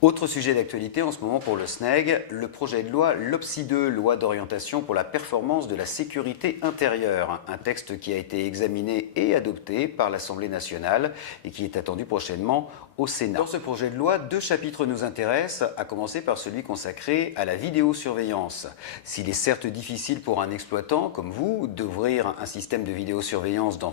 Autre sujet d'actualité en ce moment pour le SNEG, le projet de loi LOPSI 2, loi d'orientation pour la performance de la sécurité intérieure, un texte qui a été examiné et adopté par l'Assemblée nationale et qui est attendu prochainement au Sénat. Dans ce projet de loi, deux chapitres nous intéressent, à commencer par celui consacré à la vidéosurveillance. S'il est certes difficile pour un exploitant comme vous d'ouvrir un système de vidéosurveillance dans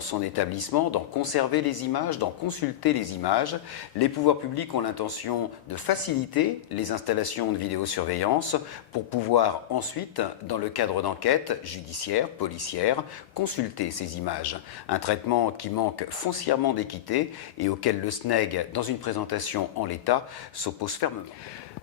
son établissement, d'en conserver les images, d'en consulter les images, les pouvoirs publics ont l'intention de faciliter les installations de vidéosurveillance pour pouvoir ensuite, dans le cadre d'enquêtes judiciaires, policières, consulter ces images. Un traitement qui manque foncièrement d'équité et auquel le SNEG, dans une présentation en l'état, s'oppose fermement.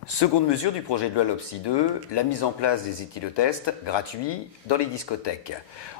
Seconde mesure du projet de loi LOPSI 2, la mise en place des éthylotests gratuits dans les discothèques.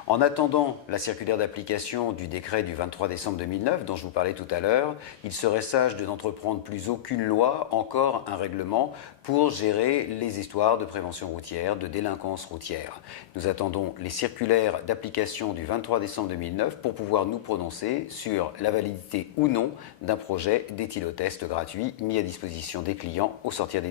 En attendant la circulaire d'application du décret du 23 décembre 2009 dont je vous parlais tout à l'heure, il serait sage de n'entreprendre plus aucune loi, encore un règlement, pour gérer les histoires de prévention routière, de délinquance routière. Nous attendons les circulaires d'application du 23 décembre 2009 pour pouvoir nous prononcer sur la validité ou non d'un projet d'éthylotest gratuit mis à disposition des clients au sortir des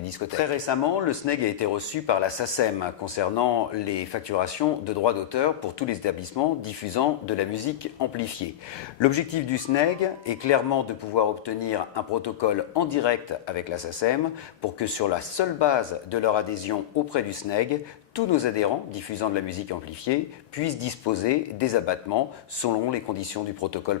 discothèques. Très récemment, le SNEG a été reçu par la SACEM concernant les facturations de droits d'auteur pour tous les établissements diffusant de la musique amplifiée. L'objectif du SNEG est clairement de pouvoir obtenir un protocole en direct avec la SACEM pour que sur la seule base de leur adhésion auprès du SNEG, tous nos adhérents diffusant de la musique amplifiée puissent disposer des abattements selon les conditions du protocole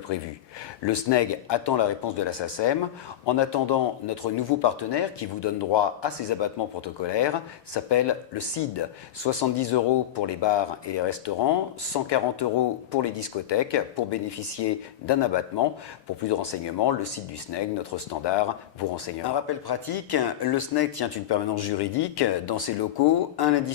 prévu. Le SNEG attend la réponse de la SACEM. En attendant, notre nouveau partenaire qui vous donne droit à ces abattements protocolaires s'appelle le CID. 70 € pour les bars et les restaurants, 140 € pour les discothèques pour bénéficier d'un abattement. Pour plus de renseignements, le site du SNEG, notre standard, vous renseignera. Un rappel pratique, le SNEG tient une permanence juridique dans ses locaux, un lundi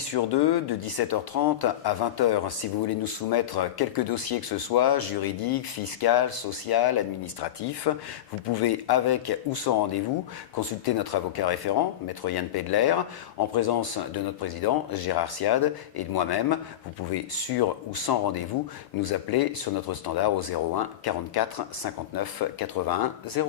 sur deux, de 17h30 à 20h. Si vous voulez nous soumettre quelques dossiers que ce soit, juridiques, fiscal, social, administratif, vous pouvez, avec ou sans rendez-vous, consulter notre avocat référent, Maître Yann Pedler, en présence de notre président, Gérard Siad, et de moi-même. Vous pouvez, sur ou sans rendez-vous, nous appeler sur notre standard au 01 44 59 81 01.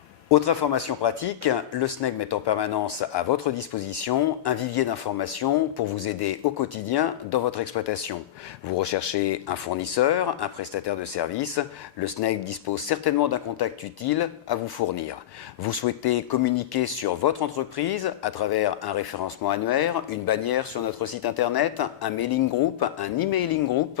Autre information pratique, le SNEG met en permanence à votre disposition un vivier d'informations pour vous aider au quotidien dans votre exploitation. Vous recherchez un fournisseur, un prestataire de service, le SNEG dispose certainement d'un contact utile à vous fournir. Vous souhaitez communiquer sur votre entreprise à travers un référencement annuaire, une bannière sur notre site internet, un mailing group, un emailing group,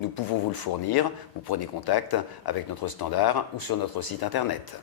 nous pouvons vous le fournir. Vous prenez contact avec notre standard ou sur notre site internet.